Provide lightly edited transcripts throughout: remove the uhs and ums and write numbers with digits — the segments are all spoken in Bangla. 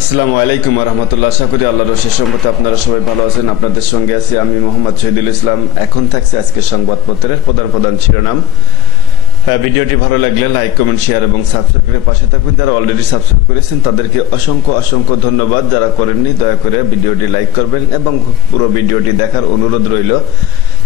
আসসালামু আলাইকুম ওয়া রাহমাতুল্লাহ। আশা করি আল্লাহর অশেষ রহমতে আপনারা সবাই ভালো আছেন। আপনাদের সঙ্গে আছি আমি মোহাম্মদ শহীদুল ইসলাম। এখন থাকছে আজকের সংবাদপত্রের প্রধান শিরোনাম। ভিডিওটি ভালো লাগলে লাইক, কমেন্ট, শেয়ার এবং সাবস্ক্রাইব করে পাশে থাকবেন। যারা অলরেডি সাবস্ক্রাইব করেছেন তাদেরকে অসংখ্য ধন্যবাদ। যারা করেননি দয়া করে ভিডিওটি লাইক করবেন এবং পুরো ভিডিওটি দেখার অনুরোধ রইল।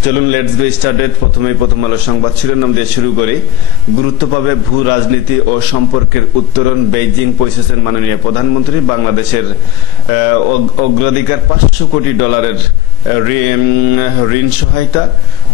চলুন লেটস গো স্টার্টেড। প্রথম আলো সংবাদ শিরোনাম দিয়ে শুরু করি। গুরুত্ব পাবে ভূ রাজনীতি ও সম্পর্কের উত্তরণ। বেইজিং পৌঁছেছেন মাননীয় প্রধানমন্ত্রী। বাংলাদেশের অগ্রাধিকার $500 কোটি ঋণ সহায়তা।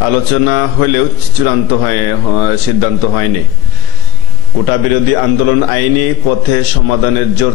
আলোচনা হলেও চূড়ান্ত সিদ্ধান্ত হয়নি। কোটা বিরোধী আন্দোলন আইনি পথে সমাধানের জোর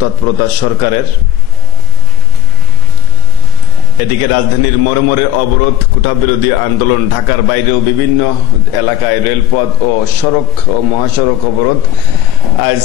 তৎপরতা সরকারের। এদিকে রাজধানীর মোড়ে অবরোধ, কোটা বিরোধী আন্দোলন। ঢাকার বাইরেও বিভিন্ন এলাকায় রেলপথ ও সড়ক ও মহাসড়ক অবরোধ। আজ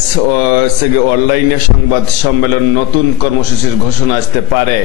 অনলাইনে সংবাদ সম্মেলন। নতুন কর্মসূচির ঘোষণা আসতে পারে।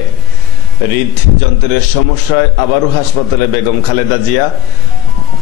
হৃদযন্ত্রের সমস্যায় আবারও হাসপাতালে বেগম খালেদা জিয়া।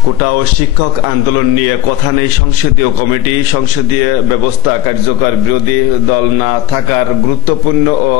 কোটা ও শিক্ষক আন্দোলন নিয়ে কথা নেই সংসদীয় কমিটি। সংসদীয় ব্যবস্থা কার্যকর, বিরোধী দল না থাকার গুরুত্বপূর্ণ ও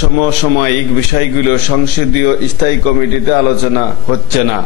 সমসাময়িক বিষয়গুলো সংসদীয় স্থায়ী কমিটিতে আলোচনা হচ্ছে না।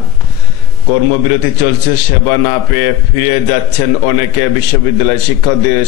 কর্মবিরতি চলছে, সেবা না পেয়ে ফিরে যাচ্ছেন অনেকে। বিশ্ববিদ্যালয়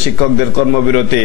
শিক্ষকদের কর্মবিরতি।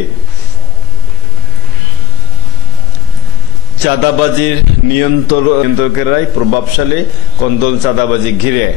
চাঁদাবাজির নিয়ন্ত্রকেরাই প্রভাবশালী, কোন্দল চাঁদাবাজি ঘিরে।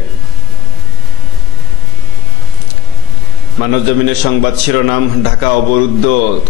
মানবজমিনের সংবাদ শিরোনাম। ঢাকা অবরুদ্ধ,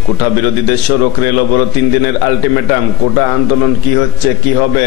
কোটা বিরোধীদের সড়ক রেল অবরোধ। 3 দিনের আলটিমেটাম। কোটা আন্দোলন কি হচ্ছে, কি হবে?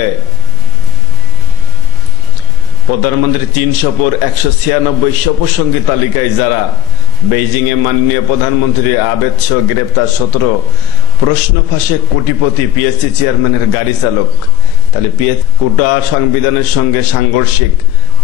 প্রধানমন্ত্রী চীন সফর। 196 সফরসঙ্গী তালিকায় যারা। বেইজিং এ মাননীয় প্রধানমন্ত্রী আবেদ সহ গ্রেপ্তার 17। প্রশ্ন ফাঁসে কোটিপতি পিএসসি চেয়ারম্যানের গাড়ি চালক। তাহলে কোটা সংবিধানের সঙ্গে সাংঘর্ষিক।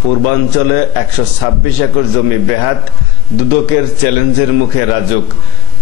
পূর্বাঞ্চলে 126 একর জমি বেহাত। দুদকের চ্যালেঞ্জের মুখে রাজুক।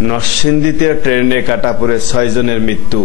নরসিংদীতে ট্রেনে কাটা পড়ে 6 জনের মৃত্যু।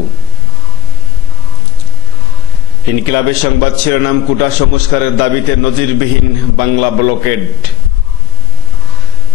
ইনকিলাবের সংবাদ শিরোনাম। কোটা সংস্কারের দাবিতে নজিরবিহীন বাংলা ব্লকেড।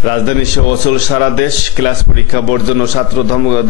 রাজধানী সহ অচল সারা দেশ। ক্লাস পরীক্ষা বর্জন ও ছাত্র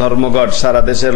ধর্মঘট। সারা দেশের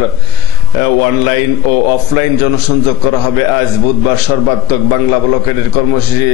অনলাইন ও অফলাইন জনসংযোগ করা হবে আজ বুধবার। সর্বাত্মক বাংলা ব্লকেডের কর্মসূচি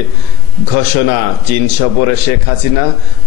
ঘোষণা। চীন সফরে শেখ হাসিনা।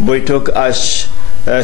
বৈঠক আজ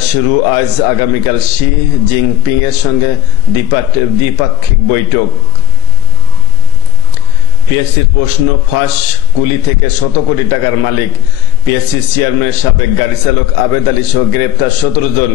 শুরু। আজ আগামীকাল শি জিনপিং এর সঙ্গে দ্বিপাক্ষিক বৈঠক। পিএসসির প্রশ্ন ফাঁস। কুলি থেকে 100 কোটি টাকার মালিক। পিএসসি চেয়ারম্যানের সাবেক গাড়ি চালক আবেদ আলী সহ গ্রেপ্তার 17 জন।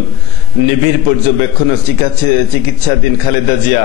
নিবিড় পর্যবেক্ষণে চিকিৎসাধীন খালেদা জিয়া।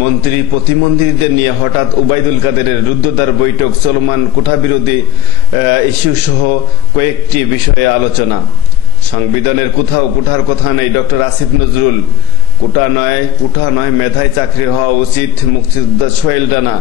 মন্ত্রী প্রতিমন্ত্রীদের নিয়ে হঠাৎ ওবায়দুল কাদেরের রুদ্ধদ্বার বৈঠক। চলমান কোটা বিরোধী ইস্যু সহ কয়েকটি বিষয়ে আলোচনা। সংবিধানের কোথাও কোটার কথা নেই। ডক্টর আসিফ নজরুল। কোটা নয় মেধায় চাকরি হওয়া উচিত। মুক্তিযোদ্ধা সোহেল রানা।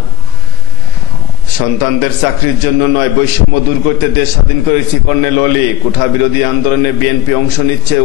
সন্তানদের চাকরির জন্য নয়, বৈষম্য দূর করতে দেশ স্বাধীন করেছি কর্নেল অলি। কোটা বিরোধী আন্দোলনে বিএনপি অংশ নিচ্ছে।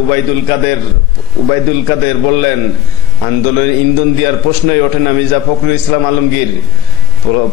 উবাইদুল কাদের বললেন, আন্দোলনে ইন্ধন দেওয়ার প্রশ্নই ওঠে না। মির্জা ফখরুল ইসলাম আলমগীর।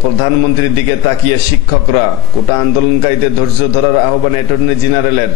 প্রধানমন্ত্রীর দিকে তাকিয়ে শিক্ষকরা। কোটা আন্দোলনকারীদের ধৈর্য ধরার আহ্বান অ্যাটর্নি জেনারেলের।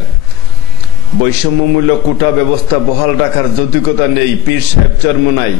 বৈষম্যমূলক কোটা ব্যবস্থা বহাল রাখার যৌক্তিকতা নেই, পীর সাহেব চরমোনাই।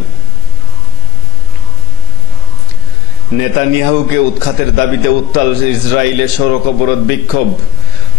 নেতানিয়াহুকে উৎখাতের দাবিতে উত্তাল ইসরায়েলে সড়ক অবরোধ, বিক্ষোভ।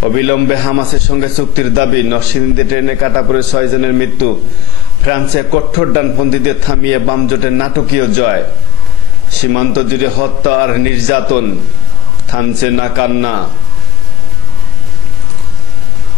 অবিলম্বে হামাসের সঙ্গে চুক্তির দাবি। নরসিংদীতে ট্রেনে কাটা পড়ে 6 জনের মৃত্যু। ফ্রান্সে কঠোর ডানপন্থীদের থামিয়ে বাম জোটের নাটকীয় জয়। সীমান্ত জুড়ে হত্যা আর নির্যাতন, থামছে না কান্না।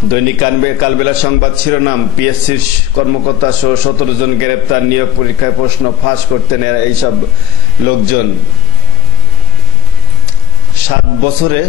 দৈনিক কালবেলা সংবাদ শিরোনাম। পিএসসির কর্মকর্তা সহ 17 জন গ্রেপ্তার। নিয়োগ পরীক্ষায় প্রশ্ন ফাঁস করতেন এইসব লোকজন। 7 বছরে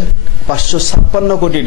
$556 কোটি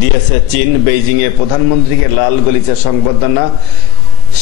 দিয়েছে চীন। বেইজিং এ প্রধানমন্ত্রীকে লাল গলিচে সংবর্ধনা।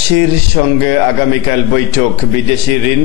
শির সঙ্গে আগামীকাল বৈঠক। বিদেশি ঋণ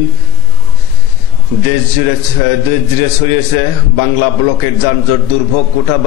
দেশ জুড়ে ছড়িয়েছে বাংলা ব্লকের যানজট, দুর্ভোগ। কোটা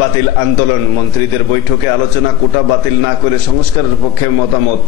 বাতিল আন্দোলন। মন্ত্রীদের বৈঠকে আলোচনা। কোটা বাতিল না করে সংস্কারের পক্ষে মতামত।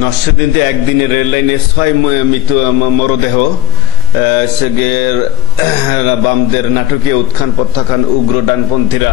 নরসিংদীতে একদিনে রেললাইনে 6 মরদেহ। বামদের নাটকীয় উত্থান প্রত্যাখ্যান উগ্র ডানপন্থীরা।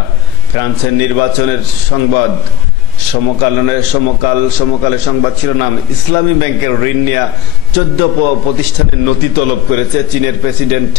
ফ্রান্সের নির্বাচনের সংবাদ। সমকালে সংবাদ শিরোনাম, ইসলামী ব্যাংকের ঋণ নেওয়া 14 প্রতিষ্ঠানের নথি তলব করেছে চীনের প্রেসিডেন্ট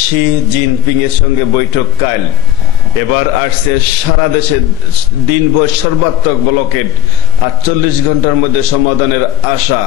শি জিনপিং এর সঙ্গে বৈঠক কাল। এবার আসছে সারা দেশে দিনভর সর্বাত্মক ব্লকেড, 48 ঘন্টার মধ্যে সমাধানের আশা।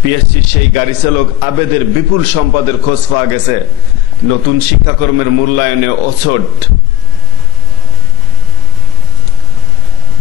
পিএসসি সেই গাড়ি চালক আবেদের বিপুল সম্পদের খোঁজ পাওয়া গেছে। নতুন শিক্ষাকর্মের মূল্যায়নে অছট।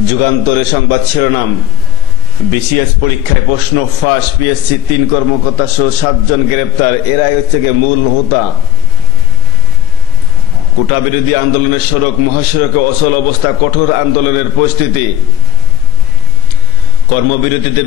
যুগান্তরে সংবাদ শিরোনাম, বিসিএস পরীক্ষায় প্রশ্ন ফাঁস, পিএসসি 3 কর্মকর্তা সহ 7 জন গ্রেপ্তার। এরাই হচ্ছে মূল হোতা। কোটা বিরোধী আন্দোলনের সড়ক মহাসড়কে অচল অবস্থা, কঠোর আন্দোলনের পরিস্থিতি। কর্মবিরতিতে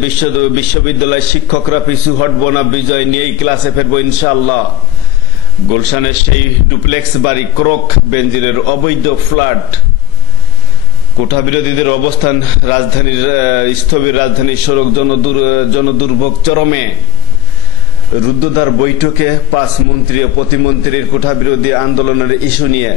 বিশ্ববিদ্যালয় শিক্ষকরা পিছু হটব না, বিজয় নিয়েই ক্লাসে ফেরবো ইনশাআল্লাহ। গুলশানের সেই ডুপ্লেক্স বাড়ি ক্রোক, বেনজিরের অবৈধ ফ্ল্যাট। কোটা বিরোধীদের অবস্থান, স্থবির রাজধানীর সড়ক জনদুর্ভোগ চরমে। রুদ্ধদ্বার বৈঠকে 5 মন্ত্রী ও প্রতিমন্ত্রীর কোটা বিরোধী আন্দোলনের ইস্যু নিয়ে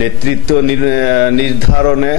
নেতৃত্ব নির্ধারণে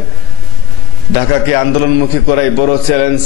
ঢাকাকে আন্দোলনমুখী করাই বড় চ্যালেঞ্জ,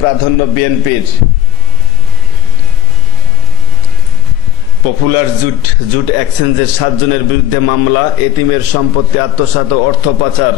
প্রাধান্য বিএনপির। পপুলার জুট এক্সচেঞ্জের 7 জনের বিরুদ্ধে মামলা, এতিমের সম্পত্তি আত্মসাৎ ও অর্থ পাচার।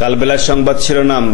কালবেলার সংবাদ শিরোনাম,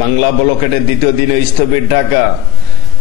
বাংলা ব্লকেটের দ্বিতীয় দিনে স্থবির ঢাকা।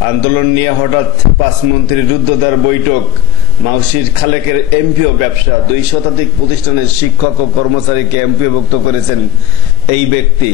আন্দোলন নিয়ে হঠাৎ 5 মন্ত্রীর রুদ্ধদ্বার বৈঠক। মাউশির খালেকের এমপিও ব্যবসা, 2 শতাধিক প্রতিষ্ঠানের শিক্ষক ও কর্মচারীকে এমপিওভুক্ত করেছেন এই ব্যক্তি।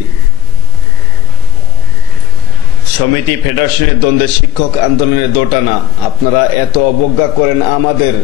সমিতি ফেডারেশনের দ্বন্দ্বে শিক্ষক আন্দোলনের দোটানা, আপনারা এত অবজ্ঞা করেন আমাদের,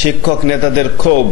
শিক্ষক নেতাদের ক্ষোভ।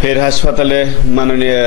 ফের হাসপাতালে মাননীয়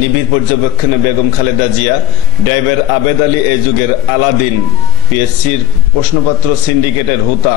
নিবিড় পর্যবেক্ষণে বেগম খালেদা জিয়া, ড্রাইভার আবেদ আলী এই যুগের আলাদিন। পিএসসির প্রশ্নপত্র সিন্ডিকেটের হুতা।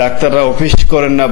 ডাক্তাররা অফিস করেন না,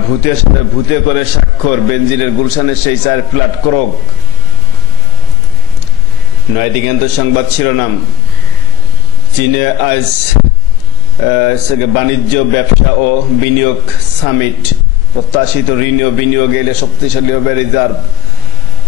ভূতে করে স্বাক্ষর, বেনজিরের গুলশানের সেই 4 ফ্ল্যাট ক্রোক। নয়াদিগন্ত সংবাদ শিরোনাম, চীনে আজ বাণিজ্য, ব্যবসা ও বিনিয়োগ সামিট। প্রত্যাশিত ঋণ ও বিনিয়োগ এলে শক্তিশালী হবে রিজার্ভ।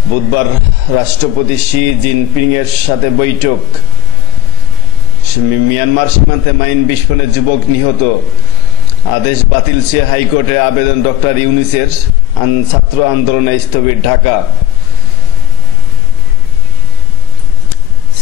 বুধবার রাষ্ট্রপতি শি জিনপিং এর সাথে বৈঠক। মিয়ানমার সীমান্তে মাইন বিস্ফোরণে যুবক নিহত। আদেশ বাতিল চেয়ে হাইকোর্টে আবেদন ডক্টর ইউনূসের। ছাত্র আন্দোলনে স্থবির ঢাকা।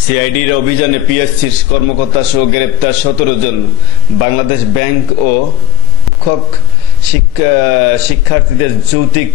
সিআইডির অভিযানে পিএসসির কর্মকর্তা সহ গ্রেপ্তার 17 জন। বাংলাদেশ ব্যাংক ও শিক্ষার্থীদের যৌক্তিক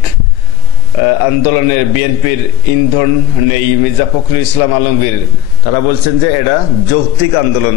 আন্দোলনের বিএনপির ইন্ধন নেই, মির্জা ফখরুল ইসলাম আলমগীর। তারা বলছেন যে এটা যৌক্তিক আন্দোলন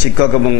শিক্ষক এবং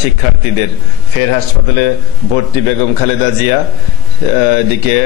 শিক্ষার্থীদের। ফের হাসপাতালে ভর্তি বেগম খালেদা জিয়া। এদিকে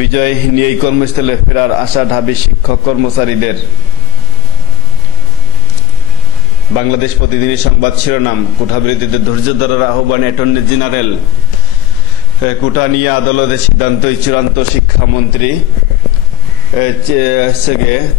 বিজয় নিয়েই কর্মস্থলে ফেরার আশা ঢাবি শিক্ষক কর্মচারীদের। বাংলাদেশ প্রতিদিনের সংবাদ শিরোনাম, কোটা বিরোধীদের ধৈর্য ধরার আহ্বান অ্যাটর্নি জেনারেল। কোটা নিয়ে আদালতের সিদ্ধান্তই চূড়ান্ত, শিক্ষামন্ত্রী।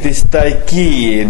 তিস্তায় কি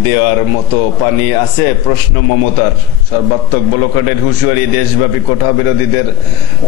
দেওয়ার মতো পানি আছে, প্রশ্ন মমতার। সর্বাত্মক ব্লকেডের হুঁশিয়ারি, দেশব্যাপী কোটা বিরোধীদের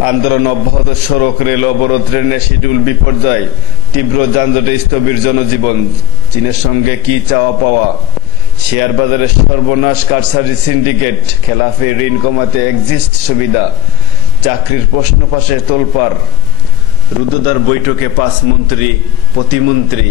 আন্দোলন অব্যাহত। সড়ক, রেল অবরোধ, ট্রেনের শিডিউল বিপর্যয়, তীব্র যানজটে স্থবির জনজীবন। চীনের সঙ্গে কি চাওয়া পাওয়া। শেয়ার বাজারে সর্বনাশ, কারসাজি সিন্ডিকেট। খেলাফি ঋণ কমাতে এক্সিস্ট সুবিধা। চাকরির প্রশ্ন ফাঁসে তোলপাড়। রুদ্ধদ্বার বৈঠকে 5 মন্ত্রী প্রতিমন্ত্রী।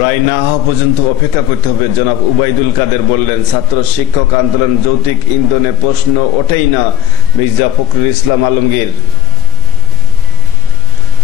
রায় না হওয়া পর্যন্ত অপেক্ষা করতে হবে, জনাব উবাইদুল কাদের বললেন। ছাত্র শিক্ষক আন্দোলন, যৌক্তিক ইন্ধনে প্রশ্ন ওঠেই না, মির্জা ফখরুল ইসলাম আলমগীর।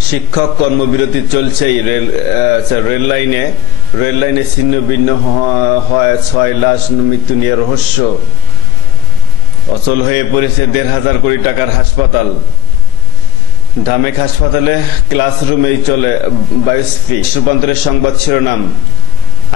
শিক্ষক কর্মবিরতি চলছেই। রেল লাইনে ছিন্ন ভিন্ন হয় 6 লাশ, মৃত্যু নিয়ে রহস্য। অচল হয়ে পড়েছে 1,500 কোটি টাকার হাসপাতাল। ঢামেক হাসপাতালে ক্লাসরুমেই চলে বায়োস্ফি। রূপান্তরের সংবাদ শিরোনাম,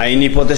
আইনি পথে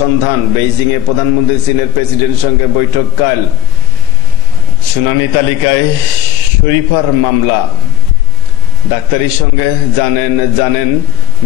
সন্ধান। বেইজিং এ প্রধানমন্ত্রী চীনের প্রেসিডেন্টের সঙ্গে বৈঠক কাল। শুনানি তালিকায় শরীফার মামলা। ডাক্তারির সঙ্গে জানেন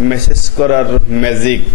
মেসেজ করার ম্যাজিক।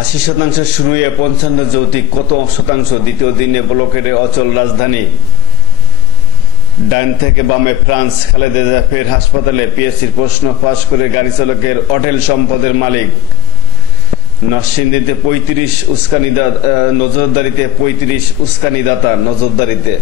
80% শুরু হয়ে 55 যৌক্তিক, কত শতাংশ? দ্বিতীয় দিনে ব্লকেডে অচল রাজধানী। ডান থেকে বামে ফ্রান্স, খালেদা জিয়া ফের হাসপাতালে, পিএসসির প্রশ্ন ফাঁস করে গাড়ি চালকের অটেল সম্পদের মালিক। নরসিংদীতে 35 নজরদারিতে 35 উস্কানিদাতা নজরদারিতে।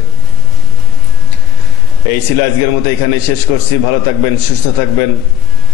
এই ছিল আজকের মতো, এখানে শেষ করছি। ভালো থাকবেন, সুস্থ থাকবেন,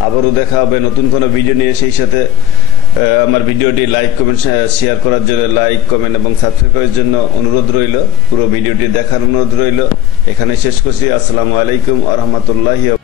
আবারও দেখা হবে নতুন কোনো ভিডিও নিয়ে। সেই সাথে আমার ভিডিওটি লাইক কমেন্ট শেয়ার করার জন্য, লাইক কমেন্ট এবং সাবস্ক্রাইব করার জন্য অনুরোধ রইল। পুরো ভিডিওটি দেখার অনুরোধ রইল। এখানে শেষ করছি। আসসালামু আলাইকুম ওয়া রাহমাতুল্লাহি।